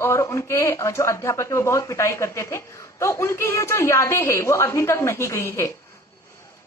और उनके जो अध्यापक है वो बहुत पिटाई करते थे, तो उनकी ये जो यादें है वो अभी तक नहीं गई है।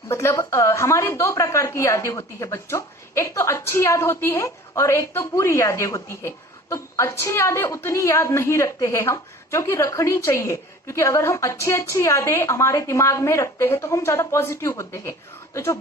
मतलब हमारी 2 प्रकार की यादें होती है बच्चों, एक तो अच्छी याद होती है और एक तो बुरी यादें होती है। तो अच्छी यादें उतनी याद नहीं रखते हैं हम, जो कि रखनी चाहिए, क्योंकि अगर हम अच्छी यादें हमारे दिमाग में रखते हैं तो हम ज्यादा पॉजिटिव होते हैं। तो जो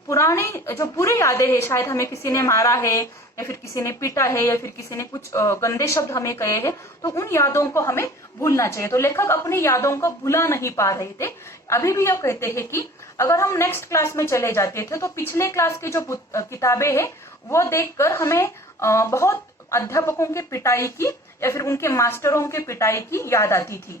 बुरी यादें हैं, शायद हमें किसी ने मारा है या फिर किसी ने पीटा है या फिर किसी ने कुछ गंदे शब्द हमें कहे हैं, तो उन यादों को हमें भूलना चाहिए। तो लेखक अपनी यादों को भुला नहीं पा रहे थे। अभी भी यह कहते हैं कि अगर हम नेक्स्ट क्लास में चले जाते थे तो पिछले क्लास की जो किताबें हैं वो देखकर हमें बहुत अध्यापकों के पिटाई की या फिर उनके मास्टरों के पिटाई की याद आती थी,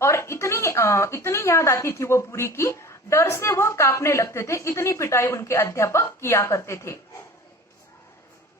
और इतनी याद आती थी वो बुरी की, डर से वह कांपने लगते थे, इतनी पिटाई उनके अध्यापक किया करते थे।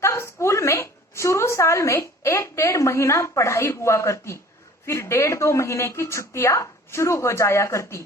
तब स्कूल में शुरू साल में 1-1.5 महीना पढ़ाई हुआ करती, फिर 1.5-2 महीने की छुट्टियां शुरू हो जाया करती।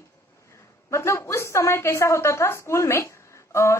मतलब उस समय कैसा होता था स्कूल में,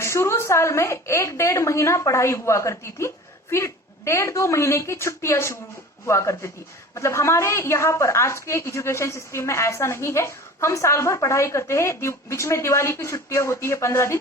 शुरू साल में 1-1.5 महीना पढ़ाई हुआ करती थी, फिर 1.5-2 महीने की छुट्टियां शुरू हुआ करती थी। मतलब हमारे यहाँ पर आज के एजुकेशन सिस्टम में ऐसा नहीं है। हम साल भर पढ़ाई करते हैं, बीच में दिवाली की छुट्टियां होती है 15 दिन,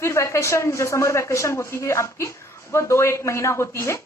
फिर वैकेशन जो समर वैकेशन होती है आपकी वो 2-1 महीना होती है,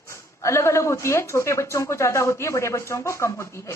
अलग अलग होती है, छोटे बच्चों को ज्यादा होती है, बड़े बच्चों को कम होती है।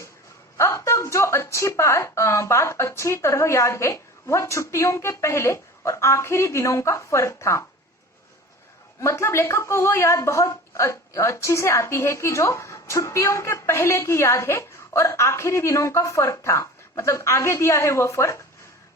अब तक जो अच्छी बात अच्छी तरह याद है वह छुट्टियों के पहले और आखिरी दिनों का फर्क था। मतलब लेखक को वो याद बहुत अच्छी से आती है कि जो छुट्टियों के पहले की याद है और आखिरी दिनों का फर्क था। मतलब आगे दिया है वो फर्क।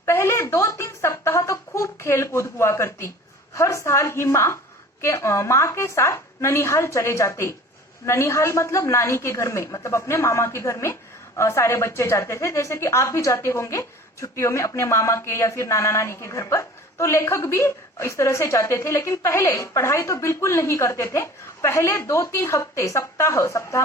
पहले 2-3 सप्ताह तो खूब खेल कूद हुआ करती। हर साल ही माँ के साथ ननिहाल चले जाते। ननिहाल मतलब नानी के घर में, मतलब अपने मामा के घर में सारे बच्चे जाते थे, जैसे कि आप भी जाते होंगे छुट्टियों में अपने मामा के या फिर नाना नानी के घर पर। तो लेखक भी इस तरह से जाते थे, लेकिन पहले पढ़ाई तो बिल्कुल नहीं करते थे। पहले 2-3 हफ्ते, सप्ताह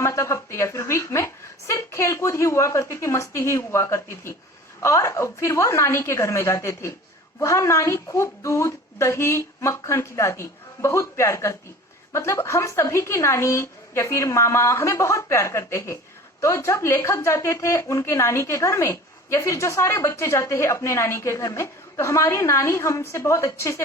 मतलब हफ्ते या फिर वीक में सिर्फ खेलकूद ही हुआ करती थी, मस्ती ही हुआ करती थी, और फिर वो नानी के घर में जाते थे। वहां नानी खूब दूध, दही, मक्खन खिलाती, बहुत प्यार करती। मतलब हम सभी की नानी या फिर मामा हमें बहुत प्यार करते हैं। तो जब लेखक जाते थे उनके नानी के घर में, या फिर जो सारे बच्चे जाते हैं अपने नानी के घर में, तो हमारी नानी हमसे बहुत अच्छे से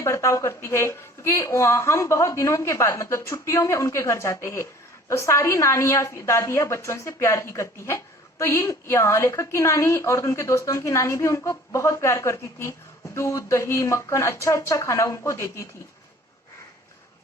बर्ताव करती है, क्योंकि हम बहुत दिनों के बाद मतलब छुट्टियों में उनके घर जाते हैं। तो सारी नानियां दादियां बच्चों से प्यार ही करती है। तो ये लेखक की नानी और उनके दोस्तों की नानी भी उनको बहुत प्यार करती थी, दूध, दही, मक्खन, अच्छा खाना उनको देती थी।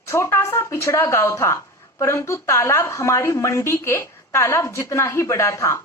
छोटा सा पिछड़ा गांव था, परंतु तालाब हमारी मंडी के तालाब जितना ही बड़ा था।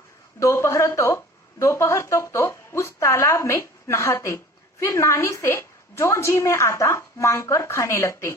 दोपहर तक तो उस तालाब में नहाते, फिर नानी से जो जी में आता मांगकर खाने लगते।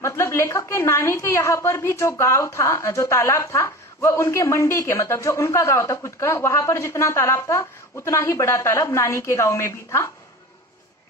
मतलब लेखक के नानी के यहाँ पर भी जो गांव था, जो तालाब था, वह उनके मंडी के, मतलब जो उनका गांव था खुद का, वहां पर जितना तालाब था उतना ही बड़ा तालाब नानी के गांव में भी था।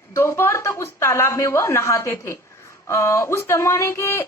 दोपहर तक उस तालाब में वह नहाते थे। उस जमाने के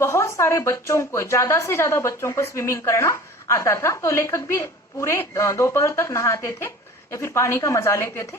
बहुत सारे बच्चों को, ज्यादा से ज्यादा बच्चों को स्विमिंग करना आता था। तो लेखक भी पूरे दोपहर तक नहाते थे या फिर पानी का मजा लेते थे।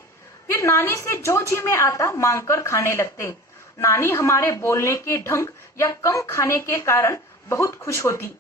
फिर नानी से जो जी में आता मांगकर खाने लगते। नानी हमारे बोलने के ढंग या कम खाने के कारण बहुत खुश होती।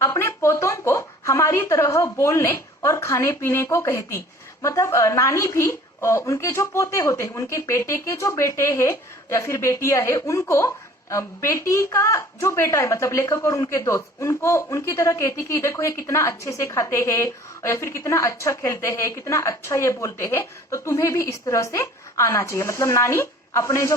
अपने पोतों को हमारी तरह बोलने और खाने पीने को कहती। मतलब नानी भी उनके जो पोते होते हैं, उनके बेटे के जो बेटे हैं या फिर बेटियां हैं, उनको बेटी का जो बेटा है, मतलब लेखक और उनके दोस्त, उनको उनकी तरह कहती कि देखो ये कितना अच्छे से खाते हैं या फिर कितना अच्छा खेलते हैं, कितना अच्छा ये बोलते हैं, तो तुम्हें भी इस तरह से आना चाहिए। मतलब नानी अपने जो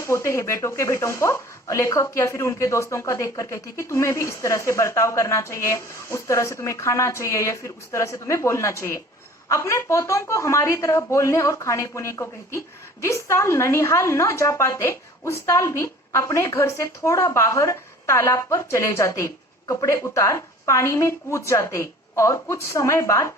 पोते हैं, बेटों को लेखक या फिर उनके दोस्तों का देखकर कहती है कि तुम्हें भी इस तरह से बर्ताव करना चाहिए, उस तरह से तुम्हें खाना चाहिए या फिर उस तरह से तुम्हें बोलना चाहिए। अपने पोतों को हमारी तरह बोलने और खाने पीने को कहती। जिस साल ननिहाल न जा पाते उस साल भी अपने घर से थोड़ा बाहर तालाब पर चले जाते, कपड़े उतार पानी में कूद जाते और कुछ समय बाद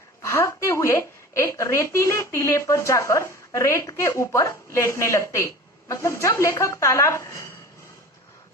भागते हुए एक रेतीले टीले पर जाकर रेत के ऊपर लेटने लगते। मतलब जब लेखक तालाब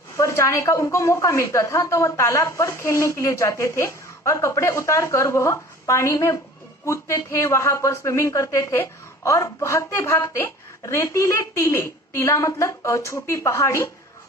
पर जाने का उनको मौका मिलता था तो वह तालाब पर खेलने के लिए जाते थे और कपड़े उतार कर वह पानी में कूदते थे, वहां पर स्विमिंग करते थे और भागते भागते रेतीले टीले, टीला मतलब छोटी पहाड़ी,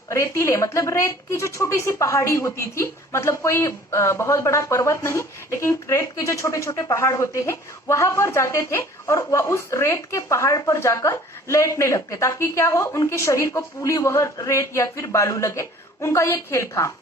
रेतीले मतलब रेत की जो छोटी सी पहाड़ी होती थी, मतलब कोई बहुत बड़ा पर्वत नहीं, लेकिन रेत के जो छोटे छोटे पहाड़ होते हैं वहां पर जाते थे और वह उस रेत के पहाड़ पर जाकर लेटने लगते, ताकि क्या हो, उनके शरीर को पूरी वह रेत या फिर बालू लगे। उनका ये खेल था।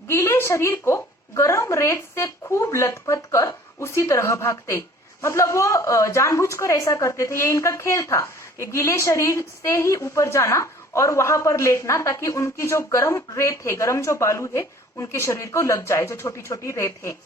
गीले शरीर को गर्म रेत से खूब लथपथ कर उसी तरह भागते। मतलब वो जानबूझकर ऐसा करते थे, ये इनका खेल था कि गीले शरीर से ही ऊपर जाना और वहां पर लेटना, ताकि उनकी जो गर्म रेत है, गर्म जो बालू है, उनके शरीर को लग जाए, जो छोटी छोटी रेत है।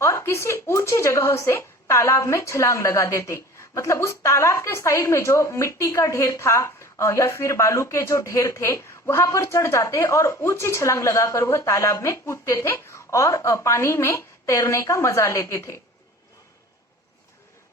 और किसी ऊंची जगह से तालाब में छलांग लगा देते। मतलब उस तालाब के साइड में जो मिट्टी का ढेर था या फिर बालू के जो ढेर थे, वहां पर चढ़ जाते और ऊंची छलांग लगाकर वह तालाब में कूदते थे और पानी में तैरने का मजा लेते थे।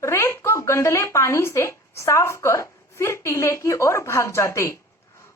रेत को गंदले पानी से साफ कर फिर टीले की ओर भाग जाते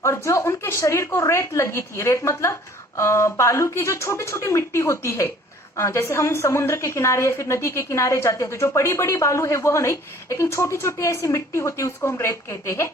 और जो उनके शरीर को रेत लगी थी, रेत मतलब बालू की जो छोटी छोटी मिट्टी होती है, जैसे हम समुद्र के किनारे या फिर नदी के किनारे जाते हैं तो जो बड़ी बड़ी बालू है वह नहीं, लेकिन छोटी छोटी ऐसी मिट्टी होती है, उसको हम रेत कहते हैं।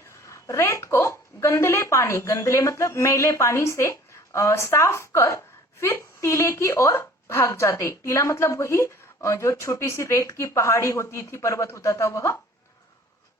रेत को गंदले पानी, गंदले मतलब मैले पानी से साफ कर फिर टीले की ओर भाग जाते। टीला मतलब वही जो छोटी सी रेत की पहाड़ी होती थी, पर्वत होता था वह।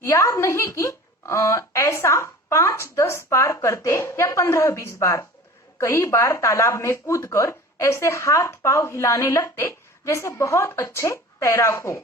याद नहीं कि ऐसा 5-10 बार करते या 15-20 बार। कई बार तालाब में कूदकर ऐसे हाथ पांव हिलाने लगते जैसे बहुत अच्छे तैराक हो।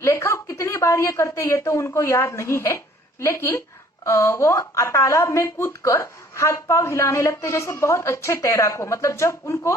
लेखक कितनी बार ये करते ये तो उनको याद नहीं है, लेकिन वो तालाब में कूदकर हाथ पांव हिलाने लगते जैसे बहुत अच्छे तैराक हो। मतलब जब उनको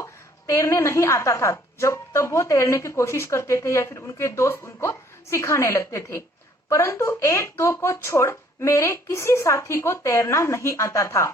तैरने नहीं आता था, तब वो तैरने की कोशिश करते थे या फिर उनके दोस्त उनको सिखाने लगते थे। परंतु 1-2 को छोड़ मेरे किसी साथी को तैरना नहीं आता था।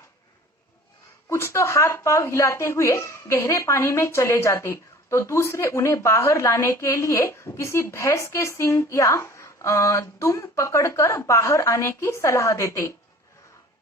कुछ तो हाथ पांव हिलाते हुए गहरे पानी में चले जाते, तो दूसरे उन्हें बाहर लाने के लिए किसी भैंस के सींग या दुम पकड़कर बाहर आने की सलाह देते।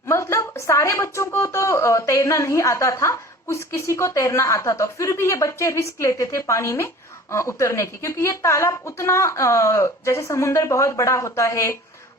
मतलब सारे बच्चों को तो तैरना नहीं आता था, कुछ किसी को तैरना आता था, फिर भी ये बच्चे रिस्क लेते थे पानी में उतरने की, क्योंकि ये तालाब उतना जैसे समुद्र बहुत बड़ा होता है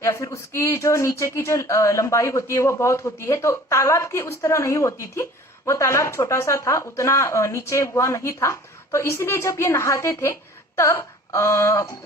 या फिर उसकी जो नीचे की जो लंबाई होती है वो बहुत होती है, तो तालाब की उस तरह नहीं होती थी, वो तालाब छोटा सा था, उतना नीचे हुआ नहीं था। तो इसलिए जब ये नहाते थे तब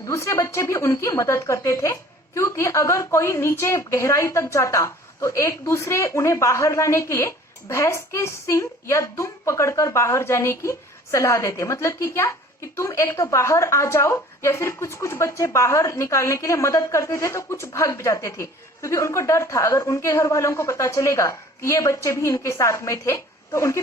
दूसरे बच्चे भी उनकी मदद करते थे, क्योंकि अगर कोई नीचे गहराई तक जाता तो एक दूसरे उन्हें बाहर लाने के लिए भैंस के सींग या दुम पकड़कर बाहर जाने की सलाह देते। मतलब कि क्या, कि तुम एक तो बाहर आ जाओ, या फिर कुछ बच्चे बाहर निकालने के लिए मदद करते थे तो कुछ भाग भी जाते थे, क्योंकि उनको डर था अगर उनके घर वालों को पता चलेगा कि ये बच्चे भी इनके साथ में थे तो उनकी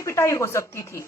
पिटाई हो सकती थी।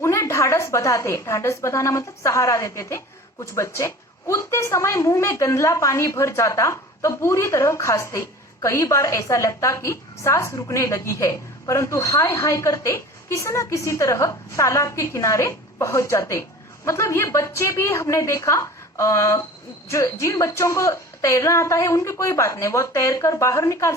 उन्हें ढाढ़स बंधाते, ढाढ़स बंधाना मतलब सहारा देते थे कुछ बच्चे। कूदते समय मुंह में गंदला पानी भर जाता तो बुरी तरह खांसते। कई बार ऐसा लगता कि सांस रुकने लगी है, परंतु हाय हाय करते किसी न किसी तरह तालाब के किनारे पहुंच जाते। मतलब ये बच्चे भी हमने देखा, जो जिन बच्चों को तैरना आता है उनकी कोई बात नहीं, वो तैर कर बाहर निकाल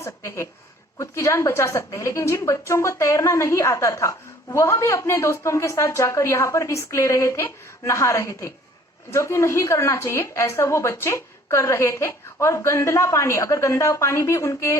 सकते हैं, खुद की जान बचा सकते हैं। लेकिन जिन बच्चों को तैरना नहीं आता था वह भी अपने दोस्तों के साथ जाकर यहाँ पर रिस्क ले रहे थे, नहा रहे थे, जो कि नहीं करना चाहिए, ऐसा वो बच्चे कर रहे थे। और गंदला पानी, अगर गंदा पानी भी उनके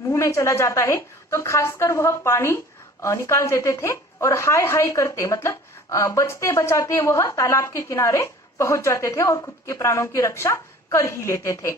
मुंह में चला जाता है तो खासकर वह पानी निकाल देते थे और हाय हाय करते, मतलब बचते बचाते वह तालाब के किनारे पहुंच जाते थे और खुद के प्राणों की रक्षा कर ही लेते थे।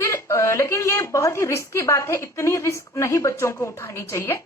फिर लेकिन ये बहुत ही रिस्की बात है, इतनी रिस्क नहीं बच्चों को उठानी चाहिए।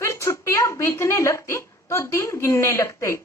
फिर छुट्टियां बीतने लगती तो दिन गिनने लगते।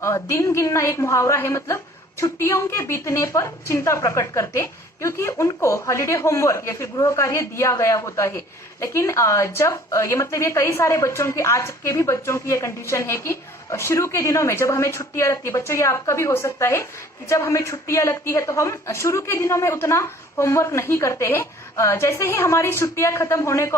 दिन गिनना एक मुहावरा है, मतलब छुट्टियों के बीतने पर चिंता प्रकट करते, क्योंकि उनको हॉलिडे होमवर्क या फिर गृह कार्य दिया गया होता है। लेकिन जब ये मतलब ये कई सारे बच्चों की, आज के भी बच्चों की ये कंडीशन है कि शुरू के दिनों में जब हमें छुट्टियां लगती है, बच्चों ये आपका भी हो सकता है कि जब हमें छुट्टियां लगती है तो हम शुरू के दिनों में उतना होमवर्क नहीं करते हैं। जैसे ही हमारी छुट्टियां खत्म होने को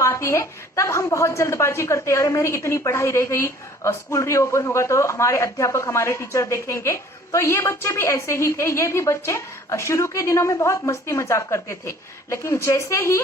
आती है तब हम बहुत जल्दबाजी करते हैं, अरे मेरी इतनी पढ़ाई रह गई, स्कूल रीओपन होगा तो हमारे अध्यापक, हमारे टीचर देखेंगे। तो ये बच्चे भी ऐसे ही थे, ये भी बच्चे शुरू के दिनों में बहुत मस्ती मजाक करते थे। लेकिन जैसे ही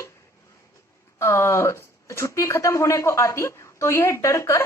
छुट्टी खत्म होने को आती तो यह डर कर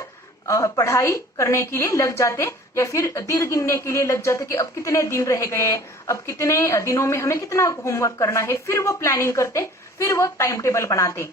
पढ़ाई करने के लिए लग जाते या फिर दिन गिनने के लिए लग जाते कि अब कितने दिन रह गए, अब कितने दिनों में हमें कितना होमवर्क करना है। फिर वो प्लानिंग करते, फिर वो टाइम टेबल बनाते।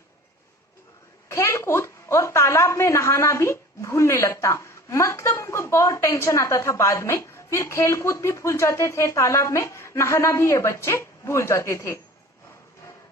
खेल कूद और तालाब में नहाना भी भूलने लगता, मतलब उनको बहुत टेंशन आता था बाद में। फिर खेल कूद भी भूल जाते थे, तालाब में नहाना भी ये बच्चे भूल जाते थे।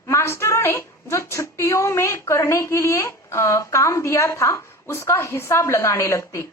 मास्टरों ने जो छुट्टियों में करने के लिए काम दिया था उसका हिसाब लगाने लगते।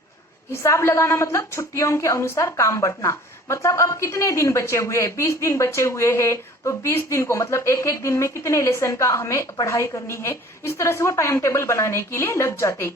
हिसाब लगाना मतलब छुट्टियों के अनुसार काम बंटना, मतलब अब कितने दिन बचे हुए, 20 दिन बचे हुए हैं तो 20 दिन को मतलब एक एक दिन में कितने लेसन का हमें पढ़ाई करनी है, इस तरह से वो टाइम टेबल बनाने के लिए लग जाते।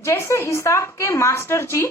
जैसे हिसाब के मास्टर जी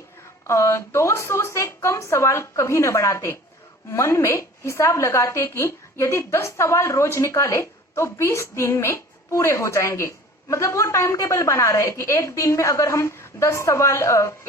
200 से कम सवाल कभी न बनाते, मन में हिसाब लगाते कि यदि 10 सवाल रोज निकाले तो 20 दिन में पूरे हो जाएंगे। मतलब वो टाइम टेबल बना रहे कि एक दिन में अगर हम 10 सवाल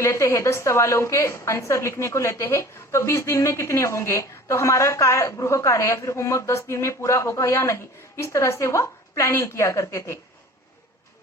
लेते हैं, 10 सवालों के आंसर लिखने को लेते हैं तो 20 दिन में कितने होंगे, तो हमारा गृह कार्य या फिर होमवर्क 10 दिन में पूरा होगा या नहीं, इस तरह से वो प्लानिंग किया करते थे।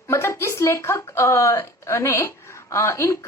मतलब इस लेखक ने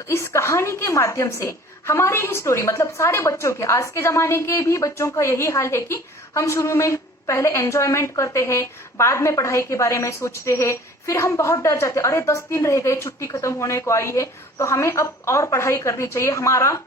इस कहानी के माध्यम से हमारी ही स्टोरी, मतलब सारे बच्चों के, आज के जमाने के भी बच्चों का यही हाल है कि हम शुरू में पहले एंजॉयमेंट करते हैं, बाद में पढ़ाई के बारे में सोचते हैं, फिर हम बहुत डर जाते हैं, अरे 10 दिन रह गए, छुट्टी खत्म होने को आई है तो हमें अब और पढ़ाई करनी चाहिए, हमारा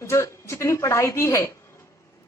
जो जितनी पढ़ाई दी है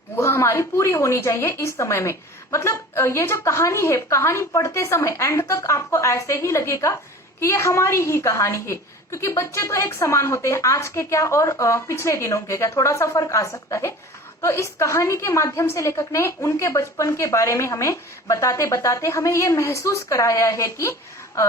वह हमारी पूरी होनी चाहिए इस समय में। मतलब ये जो कहानी है, कहानी पढ़ते समय एंड तक आपको ऐसे ही लगेगा कि ये हमारी ही कहानी है, क्योंकि बच्चे तो एक समान होते हैं, आज के क्या और पिछले दिनों के क्या थोड़ा सा फर्क आ सकता है। तो इस कहानी के माध्यम से लेखक ने उनके बचपन के बारे में हमें बताते बताते हमें ये महसूस कराया है कि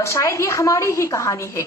शायद ये हमारी ही कहानी है।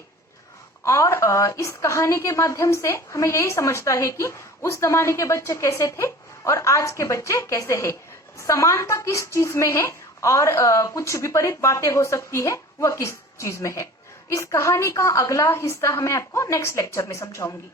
और इस कहानी के माध्यम से हमें यही समझता है कि उस जमाने के बच्चे कैसे थे और आज के बच्चे कैसे हैं, समानता किस चीज में है और कुछ विपरीत बातें हो सकती है वह किस चीज में है। इस कहानी का अगला हिस्सा मैं आपको नेक्स्ट लेक्चर में समझाऊंगी।